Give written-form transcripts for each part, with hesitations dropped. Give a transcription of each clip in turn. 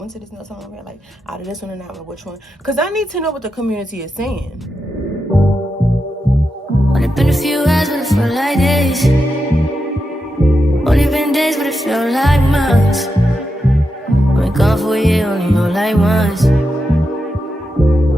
went to this nail salon, we're like, out of this one and that one, which one? Because I need to know what the community is saying. Only been a few hours, but it felt like days. Only been days, but it felt like months. Been gone for a year, only know like once.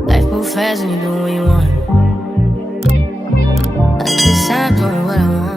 Life moves fast when you do what you want. At this time, doing what I want.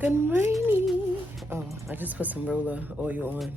Good morning. Oh, I just put some roller oil on.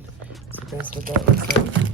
So that's what that looks like.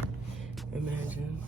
Imagine.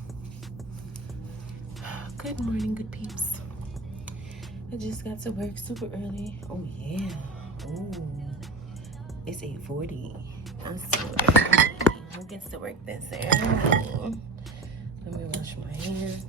Good morning, good peeps. I just got to work super early. Oh yeah. Oh, it's 8:40. I'm so early. Who gets to work this early? Let me wash my hands.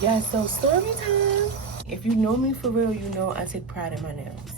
Yeah, so story time. If you know me for real, you know I take pride in my nails.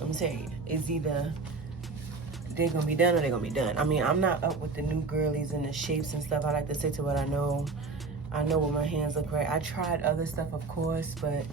I'm saying it's either they're gonna be done or they're gonna be done. I mean, I'm not up with the new girlies and the shapes and stuff. I like to stick to what I know. I know what my hands look right. I tried other stuff, of course, but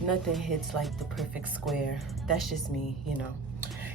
nothing hits like the perfect square. That's just me, you know.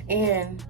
And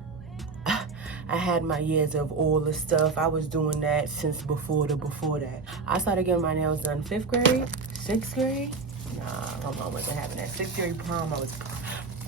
I had my years of all the stuff. I was doing that since before that. I started getting my nails done 5th grade, 6th grade. Nah, my mom wasn't having that. 6th grade prom, I was,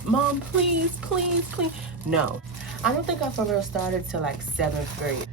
Mom, please, please, please. No, I don't think I for real started till like 7th grade.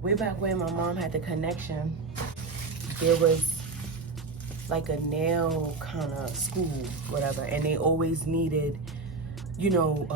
Way back when my mom had the connection, there was like a nail kind of school, whatever, and they always needed, you know,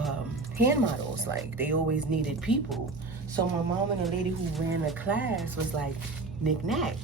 hand models. Like they always needed people. So my mom and the lady who ran the class was like knick-knack.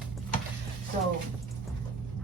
So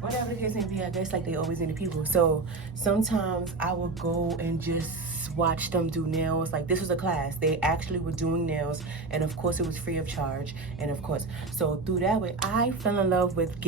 whatever the case may be, I guess like they always needed people. So sometimes I would go and just watch them do nails. Like this was a class, they actually were doing nails, and of course it was free of charge. And of course, so through that way, I fell in love with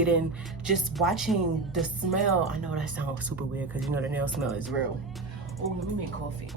just watching the smell. I know that sounds super weird because you know the nail smell is real. Oh, let me make coffee.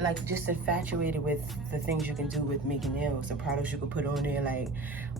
Like just infatuated with the things you can do with making nails, the products you could put on there, like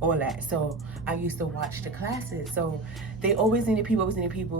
all that. So I used to watch the classes. So they always needed people,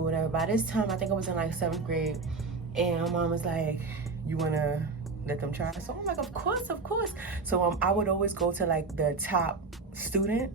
whatever. By this time, I think I was in like 7th grade, and my mom was like, you wanna let them try? So I'm like, of course, of course. So I would always go to like the top student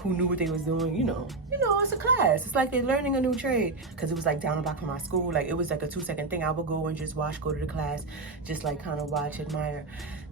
who knew what they was doing. You know, it's a class. It's like they're learning a new trade. Cause it was like down the block from my school. Like it was like a 2-second thing. I would go and just watch, go to the class, just like kind of watch, admire.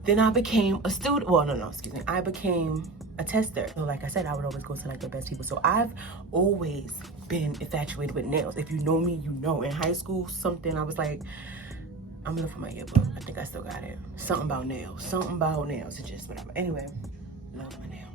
Then I became a student. Well, no, excuse me. I became a tester. So like I said, I would always go to like the best people. So I've always been infatuated with nails. If you know me, you know. In high school, something I was like, I'm looking for my yearbook. I think I still got it. Something about nails. It's just whatever. Anyway, love my nails.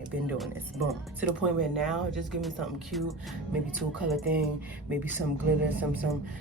I've been doing this, boom. To the point where now, just give me something cute, maybe 2-color thing, maybe some glitter, some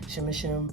shimmer shim.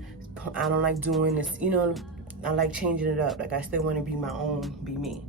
I don't like doing this, you know, I like changing it up. Like I still want to be my own, be me.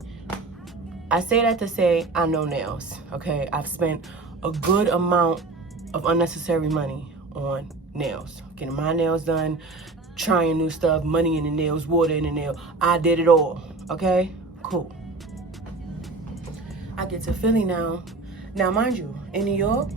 I say that to say I know nails, okay? I've spent a good amount of unnecessary money on nails. Getting my nails done, trying new stuff, money in the nails, water in the nail. I did it all, okay? Cool. I get to Philly now. Now, mind you, in New York,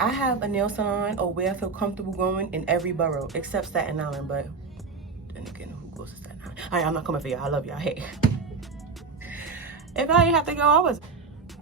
I have a nail salon or where I feel comfortable going in every borough except Staten Island, but then again, who goes to Staten Island? All right, I'm not coming for y'all. I love y'all. Hey. If I didn't have to go,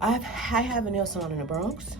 I have a nail salon in the Bronx,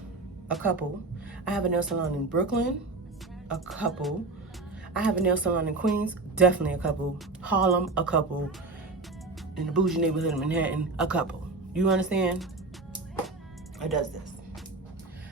a couple. I have a nail salon in Brooklyn, a couple. I have a nail salon in Queens, definitely a couple. Harlem, a couple. In the bougie neighborhood of Manhattan, a couple. You understand? It does this.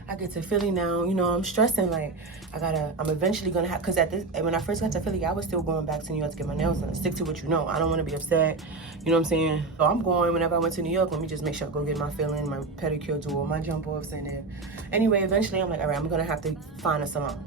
I get to Philly now, you know, I'm stressing like I'm eventually gonna have, cause when I first got to Philly, I was still going back to New York to get my nails done. Stick to what you know. I don't wanna be upset, you know what I'm saying? So I'm going, whenever I went to New York, let me just make sure I go get my fill-in, my pedicure, do all my jump offs in there. Anyway, eventually I'm like, all right, I'm gonna have to find a salon.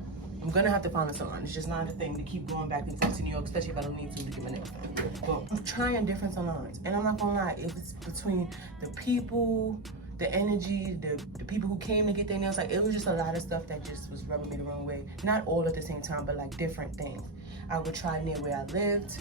It's just not a thing to keep going back and forth to New York, especially if I don't need to get my nails done. Well, I'm trying different salons, and I'm not gonna lie, it's between the people, the energy, the people who came to get their nails, like it was just a lot of stuff that just was rubbing me the wrong way. Not all at the same time, but like different things. I would try near where I lived.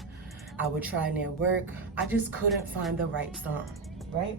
I would try near work. I just couldn't find the right salon, right?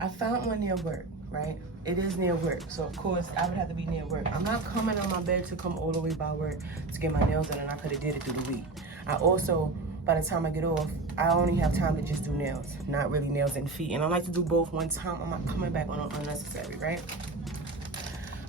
I found one near work, right? It is near work, so of course I would have to be near work. I'm not coming on my bed to come all the way by work to get my nails done, and I could have did it through the week. I also by the time I get off, I only have time to just do nails, not really nails and feet. And I like to do both one time. I'm not coming back on unnecessary, right?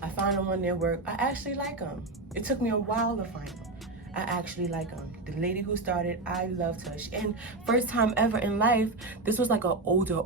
I find them when they work. I actually like them. It took me a while to find them. I actually like them. The lady who started, I loved her. And first time ever in life, this was like an older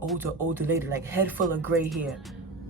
lady, like head full of gray hair,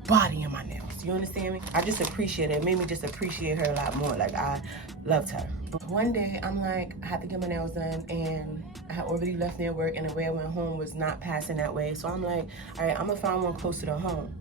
body in my nails. You understand me? I just appreciate it. It made me just appreciate her a lot more. Like, I loved her. But one day, I'm like, I had to get my nails done, and I had already left near work, and the way I went home was not passing that way. So I'm like, all right, I'm gonna find one closer to home.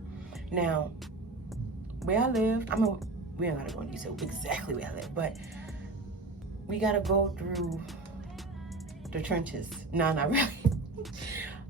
Now, where I live, we ain't gotta go into detail exactly where I live, but we gotta go through the trenches. No, not really.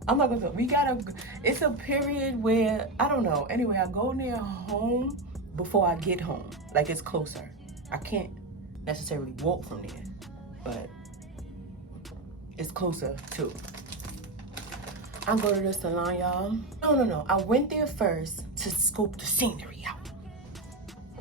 I'm not gonna, it's a period where, I don't know. Anyway, I go near home before I get home. Like, it's closer. I can't necessarily walk from there, but it's closer too. I go to the salon, y'all. No. I went there first to scope the scenery out.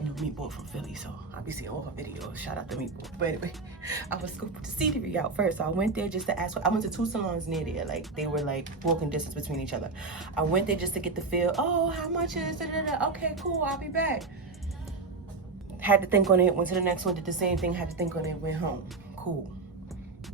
You know, Meatball from Philly, so I'll be seeing all her videos. Shout out to Meatball. But anyway, I was scoping the scenery out first. So I went there just to ask. I went to 2 salons near there. Like, they were like walking distance between each other. I went there just to get the feel. Oh, how much is it? Okay, cool. I'll be back. Had to think on it. Went to the next one. Did the same thing. Had to think on it. Went home. Cool.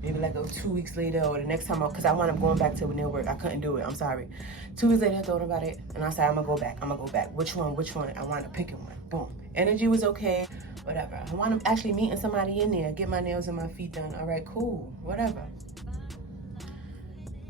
Maybe like 2 weeks later or the next time, because I wound up going back to nail work. I couldn't do it. I'm sorry. 2 weeks later, I thought about it, and I said, I'm gonna go back. Which one? I wound up picking one. Boom. Energy was okay. Whatever. I wound up actually meeting somebody in there, get my nails and my feet done. All right, cool. Whatever.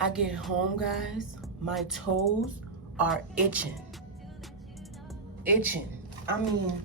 I get home, guys. My toes are itching. I mean,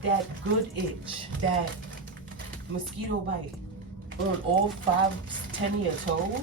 that good itch, that mosquito bite on all 5, 10 of your toes,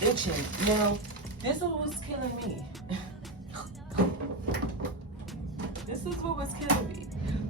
itching. Now, this is what was killing me.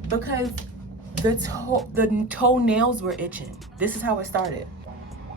Because the toenails were itching. This is how it started.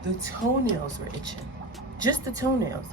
The toenails were itching. Just the toenails.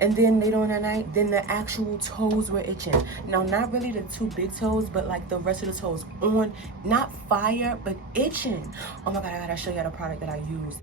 And then later on that night, then the actual toes were itching. Now, not really the 2 big toes, but like the rest of the toes on, not fire, but itching. Oh my God, I gotta show you the product that I used.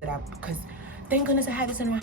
Because thank goodness I had this in my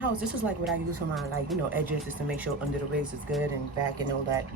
house. This is like what I use for my, like, you know, edges, just to make sure under the wigs is good and back and all that.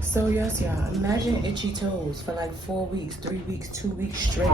So yes, y'all, imagine itchy toes for like 4 weeks, 3 weeks, 2 weeks straight.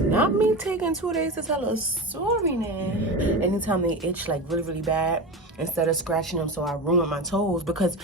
Not me taking 2 days to tell a story, man. Anytime they itch like really, really bad, instead of scratching them so I ruined my toes, because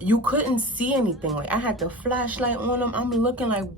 you couldn't see anything. Like, I had the flashlight on them. I'm looking like,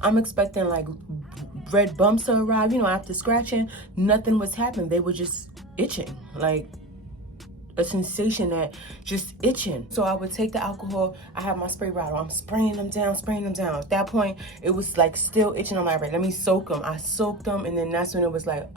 I'm expecting like red bumps to arrive, you know, after scratching. Nothing was happening. They were just itching, like a sensation that just itching. So I would take the alcohol. I have my spray bottle. I'm spraying them down. At that point, it was like still itching. I'm like, right, let me soak them. I soaked them, and then that's when it was like,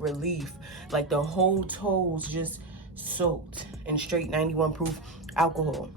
relief. Like the whole toes just soaked in straight 91 proof alcohol.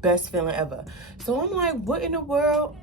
Best feeling ever. So I'm like, what in the world?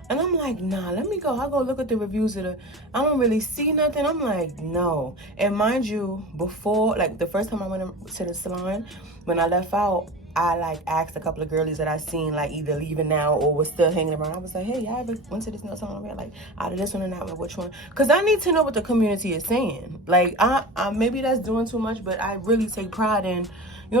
And I'm like, nah, let me go. I go look at the reviews of I don't really see nothing. I'm like, no. And mind you, before, like the first time I went to the salon, when I left out, I like asked a couple of girlies that I seen like either leaving now or was still hanging around. I was like, hey, y'all ever went to this nail salon? Like, out of this one and that one, which one? Because I need to know what the community is saying. Like, I maybe that's doing too much, but I really take pride in, you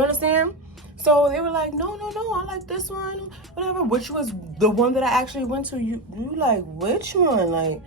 understand? So they were like, no, I like this one, whatever, which was the one that I actually went to. You like, which one? Like,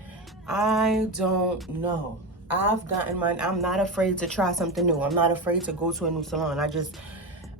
I don't know. I've gotten mine. I'm not afraid to try something new. I'm not afraid to go to a new salon.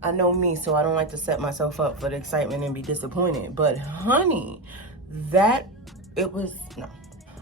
I know me, so I don't like to set myself up for the excitement and be disappointed. But honey, no.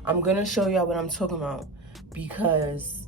I'm gonna show y'all what I'm talking about, because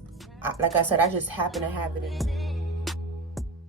like I said, I just happen to have it in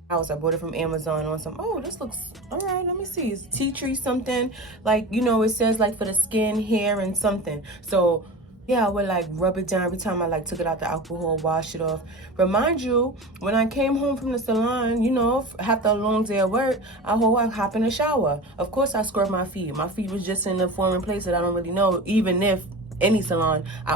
house. I bought it from Amazon on some, this looks all right, let me see, it's tea tree something, like, you know, it says like for the skin, hair, and something. So yeah, I would like rub it down every time I like took it out the alcohol, wash it off. Remind you, when I came home from the salon, you know, after a long day at work, I hop in the shower. Of course I scrub my feet. My feet was just in a foreign place that I don't really know. Even if any salon, I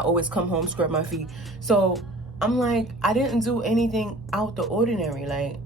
always come home, scrub my feet. So I'm like, I didn't do anything out the ordinary. Like,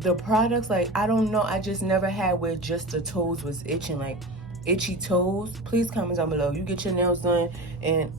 the products, like, I don't know, I just never had where just the toes was itching. Like, itchy toes, please comment down below. You get your nails done and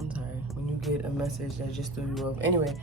I'm sorry, when you get a message that just threw you off. Anyway,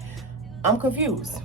I'm confused.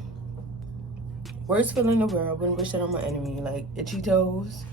Worst feeling in the world. Wouldn't wish that on my enemy. Like, itchy toes.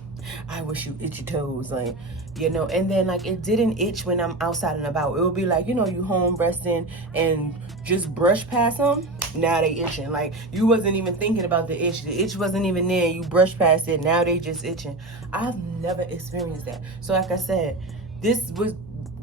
I wish you itchy toes. Like, you know, and then like it didn't itch when I'm outside and about. It would be like, you know, you home resting and just brush past them. Now they itching. Like, you wasn't even thinking about the itch. The itch wasn't even there. You brush past it. Now they just itching. I've never experienced that. So like I said, this would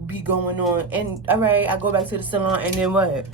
be going on. And all right, I go back to the salon and then what?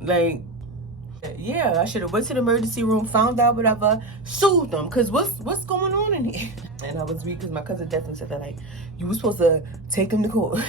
Like, yeah, I should have went to the emergency room, found out whatever, sued them. Cause what's going on in here? And I was weak because my cousin definitely said that, like, you were supposed to take them to court.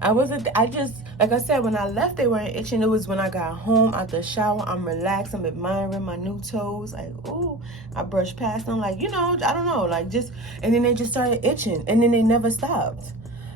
I just, like I said, when I left, they weren't itching. It was when I got home out the shower, I'm relaxed, I'm admiring my new toes. Like, ooh, I brushed past them, like, you know, I don't know, like just, and then they just started itching and then they never stopped.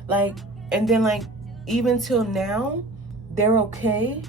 Like, and then like, even till now, they're okay.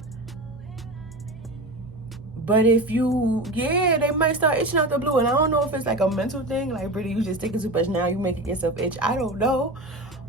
But if you, yeah, they might start itching out the blue. And I don't know if it's like a mental thing. Like, Brit, you just thinking too much now. You making yourself itch. I don't know.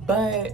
But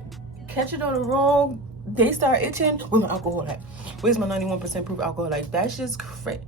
catch it on the wrong, they start itching. Where's my alcohol at? Where's my 91% proof alcohol? Like, that's just crazy.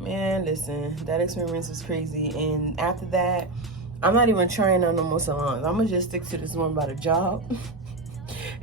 Man, listen, that experience was crazy. And after that, I'm not even trying on no more salons. I'm going to just stick to this one about a job.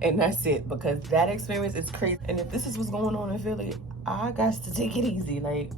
And that's it. Because that experience is crazy. And if this is what's going on in Philly, I got to take it easy. Like,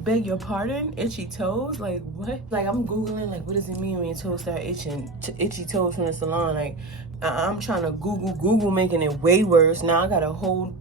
beg your pardon, itchy toes? Like, what? Like, I'm Googling, like, what does it mean when your toes start itching? Itchy toes from the salon. Like, I'm trying to Google making it way worse. Now I got a whole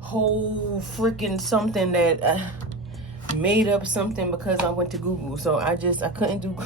freaking something that made up something because I went to Google. So I couldn't do.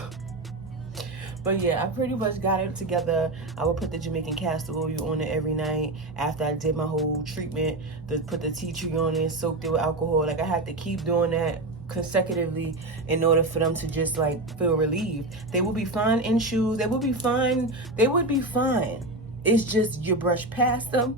But yeah, I pretty much got it together. I would put the Jamaican castor oil on it every night after I did my whole treatment. Put the tea tree on it, soaked it with alcohol. Like, I had to keep doing that consecutively in order for them to just like feel relieved. They would be fine in shoes. They would be fine. They would be fine. It's just you brush past them.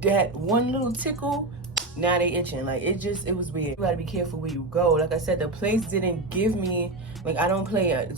That one little tickle, now they itching. Like, it was weird. You gotta be careful where you go. Like I said, the place didn't give me, like, I don't play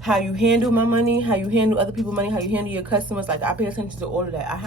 how you handle my money, how you handle other people's money, how you handle your customers. Like, I pay attention to all of that. I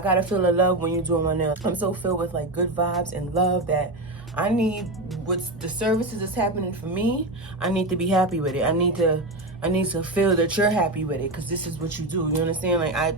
gotta feel the love when you're doing my nails. I'm so filled with like good vibes and love that I need what's the services that's happening for me. I need to be happy with it. I need to feel that you're happy with it, because this is what you do. You understand? Like,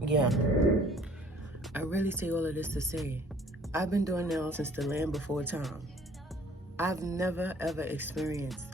yeah. I really say all of this to say, I've been doing nails since the land before time. I've never ever experienced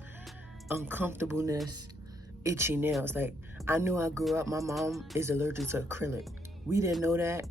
uncomfortableness, itchy nails. Like, I knew I grew up, my mom is allergic to acrylic. We didn't know that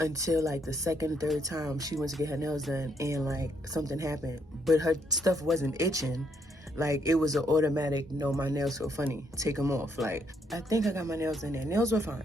until like the second or third time she went to get her nails done and like something happened. But her stuff wasn't itching. Like, it was an automatic, no, my nails feel funny, take them off. Like, I think I got my nails in there. Nails were fine.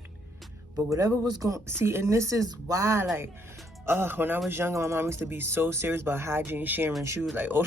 But whatever was going, see, and this is why, like, when I was younger, my mom used to be so serious about hygiene, sharing shoes. Like, oh,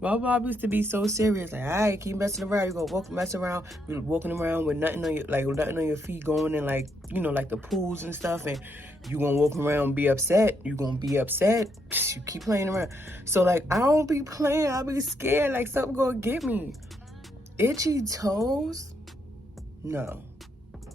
my mom used to be so serious. Like, all right, keep messing around. You're gonna mess around. You're walking around with nothing on your, like, nothing on your feet, going in, like, you know, like the pools and stuff. And you gonna walk around and be upset. You're gonna be upset. You keep playing around. So, like, I don't be playing. I be scared, like, something gonna get me. Itchy toes? No.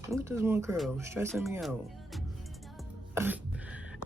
Look at this one curl, stressing me out.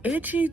Itchy.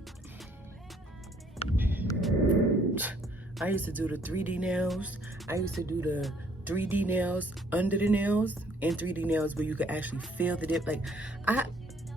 I used to do the 3D nails. I used to do the 3D nails under the nails and 3D nails where you could actually feel the dip. Like,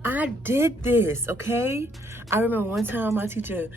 I did this, okay? I remember one time my teacher,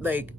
like,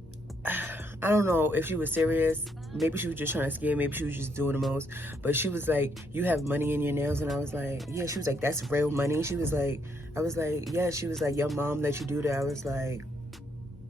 I don't know if she was serious. Maybe she was just trying to scare me. Maybe she was just doing the most. But she was like, you have money in your nails? And I was like, yeah. She was like, that's real money? She was like, I was like, yeah. She was like, your mom let you do that? I was like,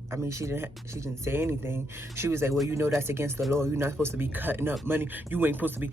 I mean, she didn't say anything. She was like, well, you know that's against the law. You're not supposed to be cutting up money. You ain't supposed to be,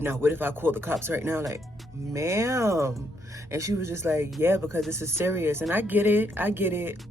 now what if I call the cops right now? Like, ma'am. And she was just like, yeah, because this is serious. And I get it.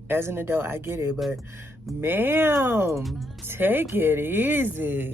As an adult, I get it. But ma'am, take it easy.